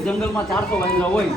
एक जंगल में 400 वाइंद्रा હોય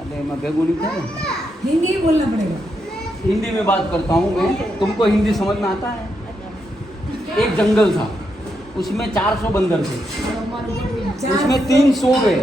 એટલે એમાં ભેગું નહીં થાય ને. हिंदी बोलना पड़ेगा। हिंदी में बात करता हूँ मैं, तुमको हिंदी समझ में आता है? एक जंगल था, उसमें 400 बंदर थे, उसमें 3 सो गए,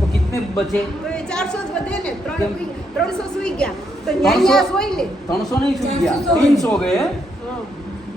तो कितने बचे? 400 વધે ને 300 સુઈ ગયા તો ન્યા સોઈ લે 300 नहीं सूझ गया, 3 सो गए,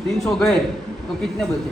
300 गए तो कितने बचे?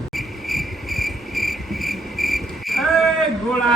गोला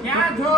क्या छो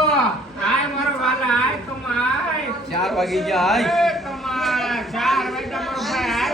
आय मारो वाला आय तुम आय 4 वागी गया आय तुम आय 4 वागा मारो भाई आय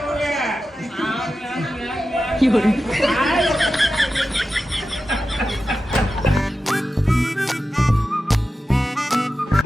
बोले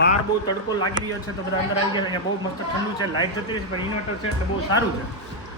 बार બહુ તડકો લાગી રહ્યો છે તો બધા અંદર આવી ગયા. અહીંયા બહુ મસ્ત ઠંડુ છે, લાઇટ જતી રહી છે પણ ઇન્વર્ટર છે એટલે બહુ સારું છે.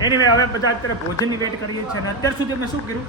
એનીવે હવે બધા અત્યારે ભોજનની વેટ કરીએ છીએ અને અત્યાર સુધી અમે શું કર્યું,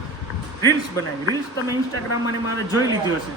રીલ્સ બનાવી. રીલ્સ તમે ઇન્સ્ટાગ્રામમાં ને મારે જોઈ લીધી હશે,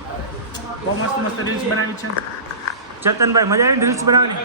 બહુ મસ્ત મસ્ત રીલ્સ બનાવી છે. ચેતનભાઈ મજા આવી રીલ્સ બનાવવાની?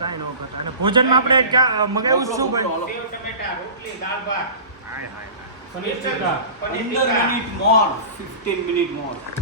કાંઈ ન કરતા. અને ભોજનમાં આપણે ક્યાં મગાવ્યું શું ભાઈ?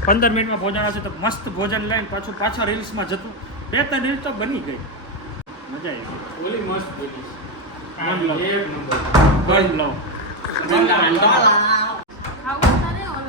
15 મિનિટમાં ભોજન આવશે તો મસ્ત ભોજન લઈને પાછા રીલ્સમાં જતું. 2-3 રીલ્સ તો બની ગઈ, મજા આવી. ઓલી મસ્ત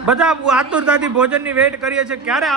બધા આતુરતાથી ભોજનની વેટ કરીએ છીએ. ક્યારે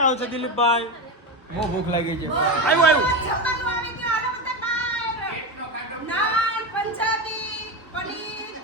આવશે દિલીપભાઈ? બહુ ભૂખ લાગી છે. આવ્યું નાન પંજાબી પનીર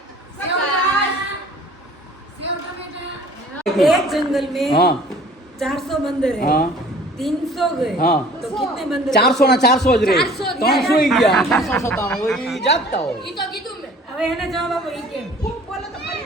एक जंगल में हाँ 400 बंदर है, हाँ 300 गए, हाँ तो कितने बंदर? 400 ना 400 જ રે 400 300 ही ગયા 397 હોય ઈ જાગતા હોય. હવે એને જવાબ આપો ઈ કે બોલો તો ફરી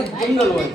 એક જંગલ હોય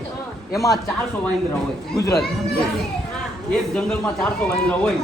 એમાં 400 વાંદરા હોય. ગુજરાત એક જંગલમાં 400 વાંદરા હોય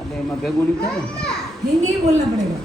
એટલે એમાં ભેગું નહીં થાય ને. हिंदी बोलना पड़ेगा।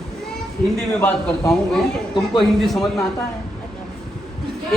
हिंदी में बात करता हूँ मैं, तुमको हिंदी समझ में आता है?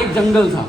एक जंगल था,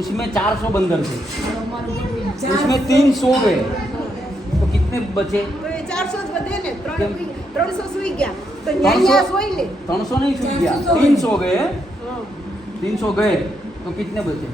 उसमें 400 बंदर थे, उसमें 3 सो गए तो कितने बचे? 400 વધે ને 300 સુઈ ગયા તો ન્યા સોઈ લે 300 नहीं सूझ गया, 3 सो गए, 300 गए तो कितने बचे?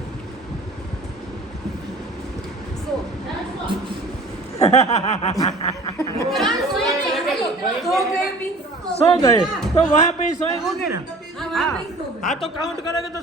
सो गए तो वहाँ पे सोए होंगे ना. हाँ, वहाँ पे ही सो गए। हाँ तो काउंट करेंगे तो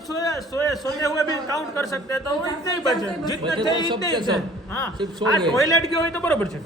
सोए हुए भी काउंट कर सकते हैं तो वो इतने ही बचे जितने थे इतने ही थे. हाँ सिर्फ सो हाँ गए. टॉयलेट गयो હોય તો બરોબર છે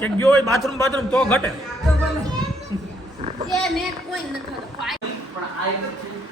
કે ગયો હોય બાથરૂમ તો ઘટે.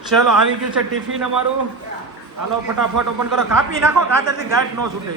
ચલો આવી ગયું છે ટિફિન અમારું. હાલો ફટાફટ ઓપન કરો, કાપી નાખો કાતરથી ગાંઠ ન છૂટે.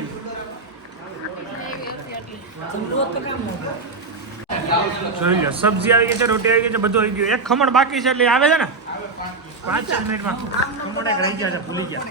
જોઈ લો સબ્જી આવી ગઈ છે, રોટી આવી ગઈ છે, બધું આવી ગયું. એક ખમણ બાકી છે એટલે આવે છે ને 5 મિનિટમાં. ખમણ એક રહી ગયા છે, ભૂલી ગયા.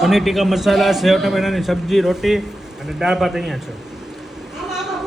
પનીર ટીકા મસાલા, સેવ ટમેટાની સબ્જી, રોટી અને દાળ ભાત અહીંયા છે.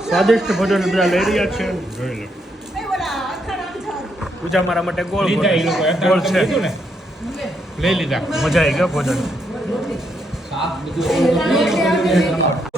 સ્વાદિષ્ટ ભોજન બધા લઈ રહ્યા છે. જોઈ લો પૂજા મારા માટે ગોળ છે. લઈ લીધા. મજા આવી ગયો ભોજન.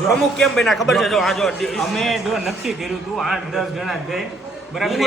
પ્રમુખ કેમ બન્યા ખબર છે? જો આ જો અમે જો નક્કી કર્યું હતું 8-10 જણા જઈ બરાબર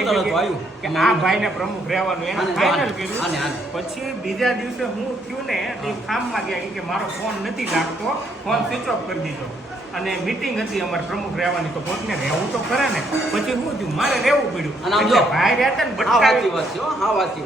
કે આ ભાઈને પ્રમુખ રહેવાનું એને ફાઇનલ કર્યું. પછી બીજા દિવસે હું થયું ને એ કામમાં ગયા કે મારો ફોન નથી લાગતો, ફોન સ્વિચ ઓફ કરી દીધો અને મીટિંગ હતી અમારે પ્રમુખ રહેવાની તો પોતને રહેવું તો ખરા ને. પછી શું થયું મારે રહેવું પડ્યું. ભાઈ રહેતા ને બટકાવી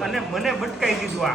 અને મને બટકાઈ દીધું. આ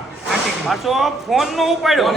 પાછો ફોન નો ઉપાડ્યો.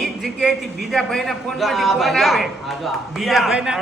એ જગ્યાએથી બીજા ભાઈના ફોન માંથી ફોન આવે, બીજા ભાઈના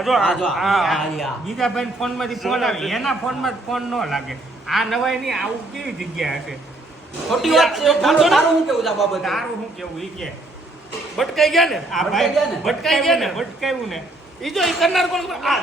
ફોન માંથી ફોન આવે, એના ફોન માં ફોન ન લાગે. આ નવાઈ નહીં, આવું કેવી જગ્યા હશે? ખોટી વાત છે. તારું શું કેવું છે આ બાબતે? તારું શું કેવું? ઈ કે ભટકાઈ ગયા ને આ ભાઈ, ભટકાઈ ગયા ને, ભટકાયું ને. ઈ જો ઈ કરનાર કોણ? આ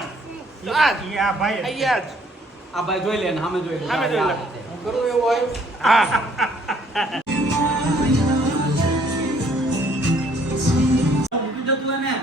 ભાઈ આ ભાઈ જોઈ લે ને સામે જોઈ લે. સામે જોઈ લે. હું કરું એવું હોય. હા મૂકી જતું એને.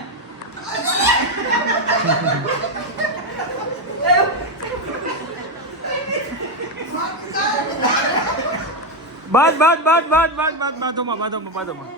બાદોમાં.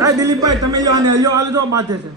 હા દિલીપભાઈ તમે જો આને લ્યો હાલ જો માથે છે.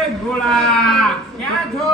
એ ગોળા ક્યાં છો?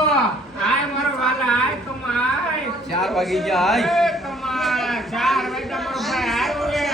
આય મારો વાલા આય તું આય 4 વાગી ગયા આય. એ કમાલ, 4 વાગ્યા મારો ભાઈ આવ્યો લે.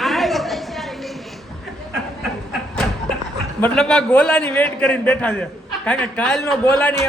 આય. મતલબ આ ગોલાની વેઇટ કરીને બેઠા છે કારણ કે કાલનો ગોલાની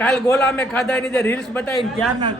કાલ ગોલા અમે ખાધા એની જે રીલ્સ બતાવી ત્યારના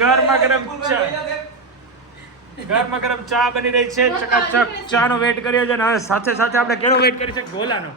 ગરમા ગરમ ચા બની રહી છે ચકાચક ચા નો વેઇટ કર્યો છે અને હવે સાથે સાથે આપણે કેનો વેઇટ કરી છે ગોલાનો.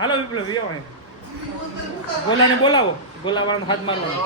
હાલો વિપ્લવ વિયો અહીં ગોલાને બોલાવો, ગોલાવાળાનો હાથ મારવાનો.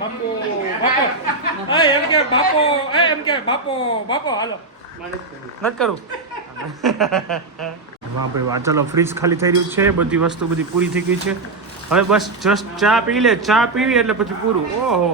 બાપો એમ કે બાપો એમ કે બાપો હાલો નથી કરું. વાહ ભાઈ વાહ, ચલો ફ્રીજ ખાલી થઈ રહ્યું છે, બધી વસ્તુ બધી પૂરી થઈ ગઈ છે. હવે બસ જસ્ટ ચા પી લે, ચા પીવી એટલે પછી પૂરું. ઓહો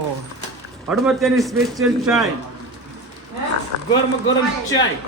હડમતિયાની સ્પેશિયલ ચાય, ગરમ ગરમ ચાય.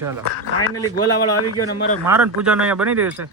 ચલો ફાઇનલી ગોલાવાળો આવી ગયો ને મારો પૂજાનો અહીંયા બની રહ્યો છે.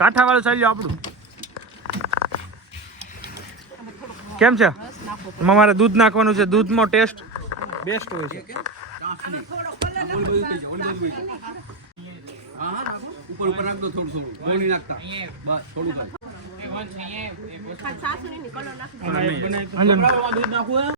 કાંઠાવાળું ચાલ્યો આપણું. કેમ છે? મારે દૂધ નાખવાનું છે, દૂધમાં ટેસ્ટ બેસ્ટ હોય છે. ઉપર ઉપર નાખ દો થોડું બહુ નહીં નાખતા બસ થોડું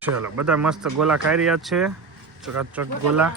ચલો બધા મસ્ત ગોલા ખાઈ રહ્યા છે, ચકાચક ગોલા.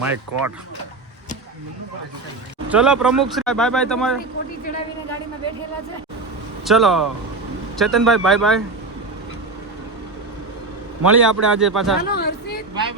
My God. ચલો પ્રમુખ શ્રી બાય બાય તમારે. કોટી ચડાવીને ગાડીમાં બેઠેલા છે. ચલો ચેતનભાઈ બાય બાય, મળીએ આપણે આજે પાછા. હાલો હર્ષિત બાય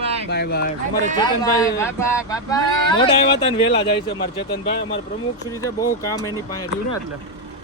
બાય. અમારે ચેતનભાઈ મોડા આવ્યા હતા ને વેલા જાય છે. અમારે ચેતનભાઈ અમારે પ્રમુખ શ્રી છે, બહુ કામ એની પાસે રહ્યું ને એટલે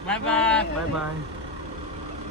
બાય બાય.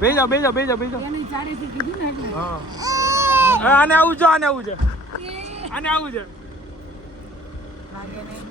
બેજો. એની ચારેથી કીધું ને એટલે હા આને આવું છે આને આવું છે. લાગે નહીં.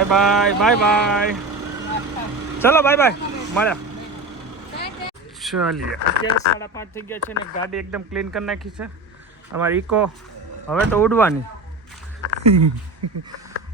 બાય. ચલો બાય મળ્યા. ચાલીએ અત્યારે 5:30 થઈ ગયા છે ને ગાડી એકદમ ક્લીન કરી નાખી છે અમારી ઇકો. હવે તો ઉડવાની.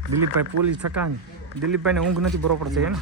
દિલીપભાઈ પોલીસ થકાની. દિલીપભાઈને ઊંઘ નથી બરોબર થઈ ને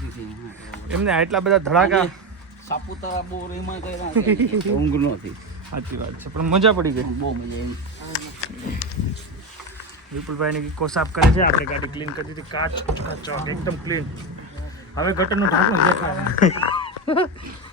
એમને આટલા બધા ધડાકા. સાપુતારા બહુ રેમાં કર્યા ઊંઘ નથી. સાચી વાત છે પણ મજા પડી ગઈ. બહુ મજા આવી. વિપુલભાઈને ઇકો સાફ કરે છે, આપણે ગાડી ક્લીન કરી દીધી. કાચ એકદમ ક્લીન. હવે ગટરનું ઢાંકણું દેખાય.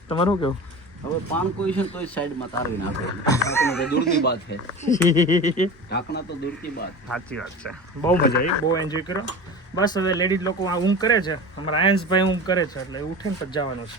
તમારું કેવું? હવે પાન કોઈ છે તો સાઈડમાં તારવી નાખે. ઢાંકણા તો દૂરની બાત છે. ઢાંકણા તો દૂરની બાત. સાચી વાત છે. બહુ મજા આવી, બહુ એન્જોય કર્યો. બસ હવે લેડીઝ લોકો આ ઊંઘ કરે છે, અમારા આયન્સભાઈ ઊંઘ કરે છે એટલે ઉઠીને પછી જવાનું છે.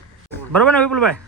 બરાબર ને વિપુલભાઈ?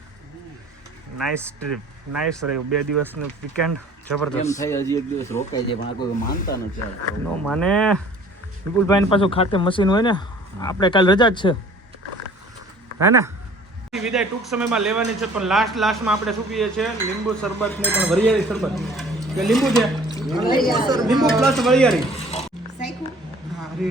નાઇસ ટ્રીપ, નાઇસ રહ્યું. 2 દિવસનું વીકેન્ડ જબરદસ્ત. એમ થાય હજી એક દિવસ રોકાય છે પણ આ કોઈ માનતા નથી. નો માને. વિપુલભાઈને પાછું ખાતે મશીન હોય ને, આપણે કાલ રજા જ છે હે ને. વિદાય ટૂંક સમયમાં લેવાની છે પણ લાસ્ટમાં આપણે શું કહીએ છીએ લીંબુ શરબત ને પણ વરિયાળી શરબત કે લીંબુ છે, લીંબુ પ્લસ વરિયાળી.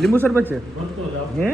લીંબુ શરબત છે હે.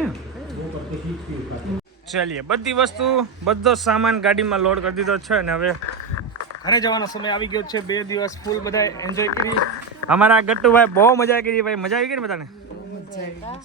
ચાલીએ બધી વસ્તુ બધો સામાન ગાડીમાં લોડ કરી દીધો છે અને હવે ઘરે જવાનો સમય આવી ગયો છે. 2 દિવસ ફૂલ બધા એન્જોય કરી. અમારા ગટ્ટુભાઈ બહુ મજા કરી. ભાઈ મજા આવી ગઈ ને બધાને?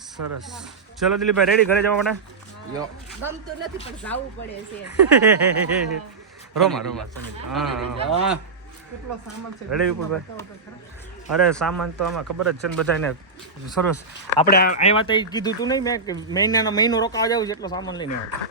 સરસ. ચલો દિલીપભાઈ રેડી ઘરે જવા માટે? ગમતું નથી પણ જાવું પડે છે. રોમા હા કેટલો સામાન છે. રેડી વિપુલભાઈ? અરે સામાન તો આમાં ખબર જ છે ને બધાને. સરસ. આપણે આવ્યા તો કીધું તું નહીં મેં કે મહિનો રોકાવા જાવ જેટલો સામાન લઈને આવ્યો.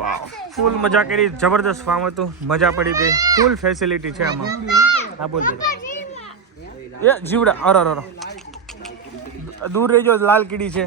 વાવ ફૂલ મજા કરી. જબરદસ્ત ફાર્મ હતું, મજા પડી ગઈ. ફૂલ ફેસિલિટી છે આમાં. હા બોલ એ જીવડા અર દૂર રહેજો, લાલ કીડી છે.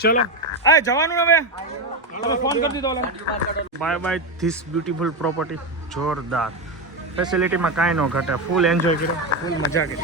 ચલો જવાનું હવે. તમે ફોન કરી દીધો. Buy this beautiful property. જોરદાર ફેસિલિટીમાં કાંઈ ન ઘટે. ફૂલ એન્જોય કર્યો, ફૂલ મજા કરી.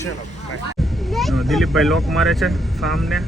ચલો બાય. દિલીપભાઈ લોક મારે છે ફાર્મને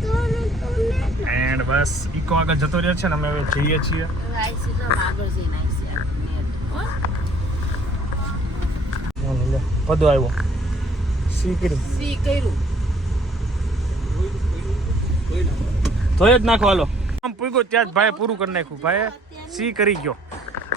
એન્ડ બસ ઇકો આગળ જતો રહ્યો છે ને અમે હવે જઈએ છીએ. બધું આવ્યો. સી કર્યું ધોઈ જ નાખો. હાલો આમ પૂગ્યો ત્યાં જ ભાઈ પૂરું કરી નાખ્યું. ભાઈ સી કરી ગયો.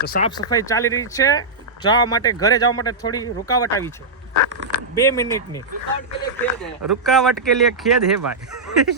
તો સાફ સફાઈ ચાલી રહી છે. જવા માટે ઘરે જવા માટે થોડી રૂકાવટ આવી છે. 2 મિનિટની रुकावट के लिए खेद है भाई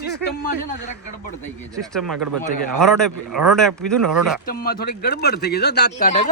સિસ્ટમ માં છે ને જરાક ગડબડ થઈ ગઈ છે. સિસ્ટમ માં ગડબડ થઈ ગઈ હરોડે પીધું ને હરોડા સિસ્ટમ માં થોડી ગડબડ થઈ ગઈ જો દાંત કાઢે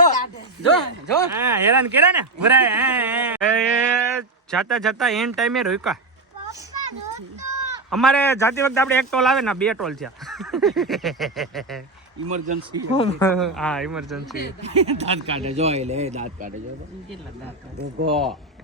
જો જો હા હેરાન કર્યા ને ભરાય જાતા જાતા એન ટાઈમે રોક્યા અમારે જાતી વખતે આપણે 1 ટોલ આવે ને 2 ટોલ થયા ઇમરજન્સી હા ઇમરજન્સી દાંત કાઢે જો એટલે દાંત કાઢે જો કેટલા દાંત કાઢે ગો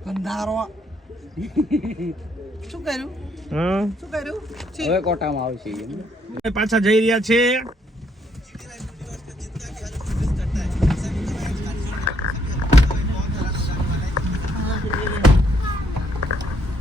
ગંધારો શું કર્યું શું કર્યું હવે કોટામાં આવશે એમ પાછા જઈ રહ્યા છે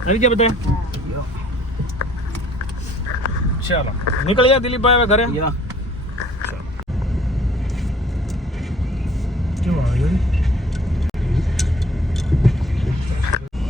આવી ગયા બધા ચાલો નીકળી ગયા દિલીપભાઈ હવે ઘરે યા કેવો આવ્યો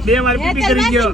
2 વાર પીપી કરી ગયો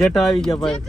જેઠા આવી ગયા ભાઈ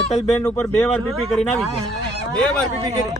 એતલબેન ઉપર 2 વાર પીપી કરીને આવી ગયા 2 વાર પીપી કરી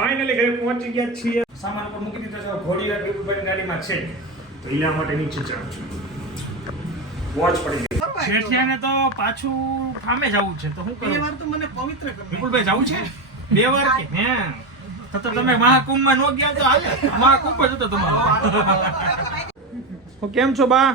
ફાઇનલી ઘરે પહોંચી ગયા છીએ સામાન પર મૂકી દીધો છે ઘોડી દીલીપભાઈ ગાડીમાં છે તો ઈલા માટે નીચે જાઉં છું વોચ પડી ગઈ જેઠિયાને તો પાછું ફામે જવું છે તો શું કરું તો મને પવિત્ર કર વિપુલભાઈ જવું છે 2 વાર કે હે તો તમે મહાકુંભમાં નો ગયા તો હાલે મહાકુંભ જ હતો તમારો હું કેમ છો બા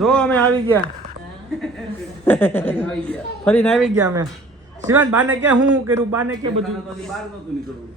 જો અમે આવી ગયા ફરીને આવી ગયા અમે શિવાન બાને કે હું કર્યું બાને કે બધું બહાર નતું નીકળવું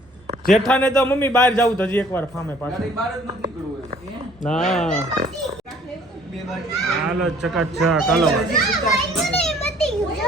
જેઠાને તો મમ્મી બહાર જાવું તો હજી એકવાર ફામે પાછું બહાર જ નતું નીકળવું એમ ના હાલો ચકાચક હાલો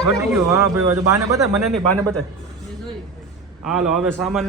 ફટી ગયું હા ભાઈ બાને બતાય મને નહીં બાને બતાય હાલો હવે સામાન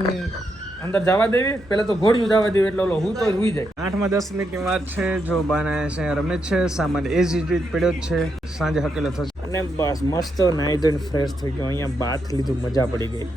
અંદર જવા દેવી પેલા તો ઘોડિયું જવા દેવી એટલે ઓલો હું તો હુઈ જાય 8 માં 10 મિનિટની વાત છે જો બાને છે રમે છે સામાન એઝ ઇટ પડ્યો જ છે સાંજે હકેલો થશે અને બસ મસ્ત નાઈ ધોઈને ફ્રેશ થઈ ગયો અહીંયા બાથ લીધું મજા પડી ગઈ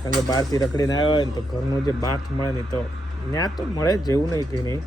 કારણ કે બહારથી રખડીને આવ્યો હોય ને તો ઘરનું જે બાથ મળે ને તો ત્યાં તો મળે જેવું નહીં કંઈ નહીં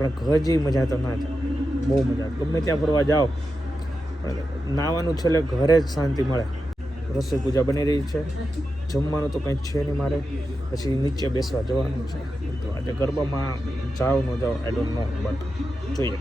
પણ ઘર જેવી મજા તો ના થાય બહુ મજા ગમે ત્યાં ફરવા જાઓ નાવાનું છેલ્લે ઘરે જ શાંતિ મળે રસોઈ પૂજા બની રહી છે જમવાનું તો કંઈ છે નહીં મારે પછી નીચે બેસવા જવાનું છે તો આજે ગરબામાં જાઓ ન જાઓ આઈ ડોન્ટ નો બટ જોઈએ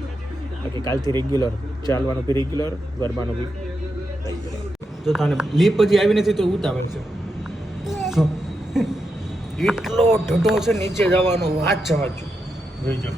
બાકી કાલથી રેગ્યુલર ચાલવાનું બી રેગ્યુલર ગરબાનું બી રેગ્યુલર જો તને લીપ પછી આવી નથી તો ઉતાવળ છે જો એટલો ઢઢો છે નીચે જવાનો વાત જવા જો જોઈ જાઓ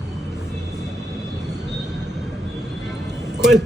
ખોલ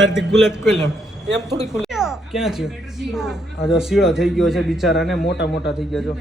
તારથી ગુલાબ ખોલ એમ થોડી ખુલે ક્યાં છે આ જો શીળો થઈ ગયો છે બિચારાને મોટા થઈ ગયા જો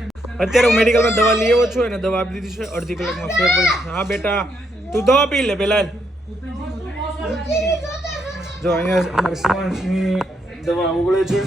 અત્યારે હું મેડિકલમાં દવા લઈ આવ્યો છું અને દવા આપી દીધી છે અડધી કલાકમાં ફેર પડી હા બેટા તું દવા પી લે પેલા જો અહીંયા અમારે શિવાંશની દવા ઉગળે છે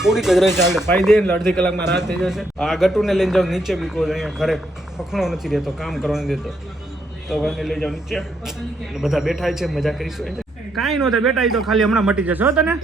થોડીક જ રહી ચાલે પાઈ દે એટલે અડધી કલાકમાં રાત થઈ જશે આ ગટુને લઈને જાવ નીચે બીકોઝ અહીંયા ઘરે ખખણો નથી રહેતો કામ કરવા નથી દેતો તો ઘરને લઈ જાવ નીચે એટલે બધા બેઠા છે મજા કરીશું કાંઈ નહોતા બેટા તો ખાલી હમણાં મટી જશે હો તને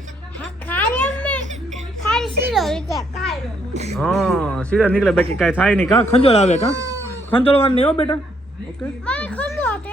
હા સીધા નીકળે બાકી કાંઈ થાય નહીં કા ખંજોળ આવે કા ખંજોળવાનું નહીં હો બેટા ઓકે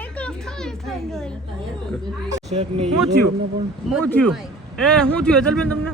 શું થયું એ શું થયું અજલબેન તમને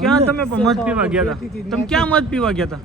ક્યાં તમે પણ મધ પીવા ગયા હતા તમે ક્યાં મધ પીવા ગયા હતા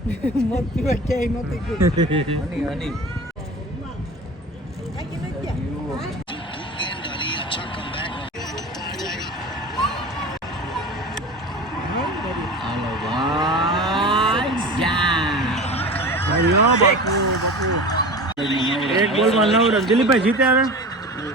એક બોલમાં 9 રન દિલીપભાઈ જીતે આવે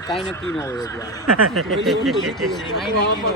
કાંઈ નક્કી ન હોય આમાં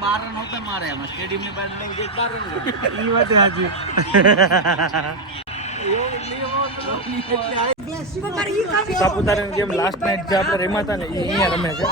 12 રન આવતા મારે આમાં સ્ટેડિયમની બહાર લઈ જઈ 12 રન ઈ વાત હાજી સાપુતારાની જેમ લાસ્ટ નાઇટ જે આપણે રમ્યા હતા ને એ અહીંયા રમે છે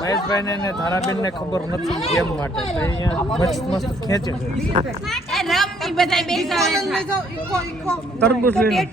મહેશભાઈને ને ધારાબેનને ખબર નથી ગેમ માટે તો અહીંયા મસ્ત ખેંચે છે તરબૂચ લઈને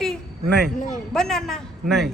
નહીં બનાના નહીં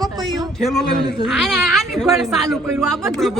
પપૈયું થેલો લઈ લીધો આની ઘરે ચાલુ કર્યું આ બધું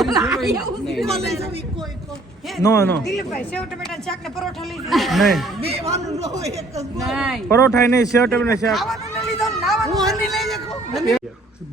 નો દિલીપભાઈ સેવ ટમેટા શાક ને પરોઠા લઈ લીધા નહીં બે વાનું નો એક જ નહીં પરોઠા નહીં સેવ ટમેટા શાક ખાવાનું લઈ લીધો નાવાનું હની લઈ જકો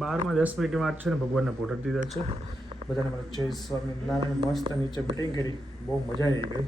12 માં 10 મિનિટની વાત છે ને ભગવાનના પોટર દીધા છે બધાને મારા જય સ્વામિનારાયણ મસ્ત નીચે બેટિંગ કરી બહુ મજા આવી ગઈ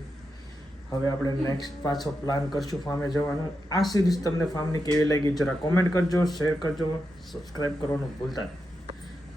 હવે આપણે નેક્સ્ટ પાછો પ્લાન કરશું ફાર્મે જવાનું. આ સિરીઝ તમને ફાર્મની કેવી લાગી જરા કોમેન્ટ કરજો, શેર કરજો, સબસ્ક્રાઈબ કરવાનું ભૂલતા નહીં.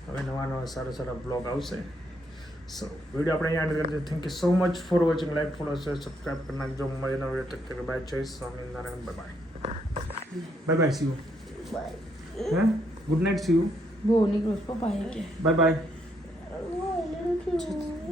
હવે નવા સારા બ્લોગ આવશે. સો વિડીયો આપણે અહીંયા કરી દઈએ. Thank you so much for watching. Like follow share subscribe કરી નાખજો. મળીને વિડીયો તક બાય. જય Swaminarayan. Bye bye. C you. હે ગુડ નાઇટ. C you. બહુ નીકળો પપ્પા કે બાય બાય.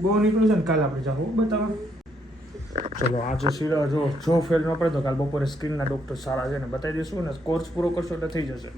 બહુ નીકળું છે ને કાલે આપણે જાઓ બતાવવા. ચલો આજે સીધા જો ફેર ન પડે તો કાલ બપોરે સ્ક્રીનના ડૉક્ટર સારા છે ને બતાવી દઈશું ને કોર્સ પૂરો કરશો એટલે થઈ જશે.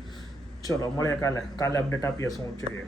ચલો મળીએ કાલે અપડેટ આપીએ શું જોઈએ.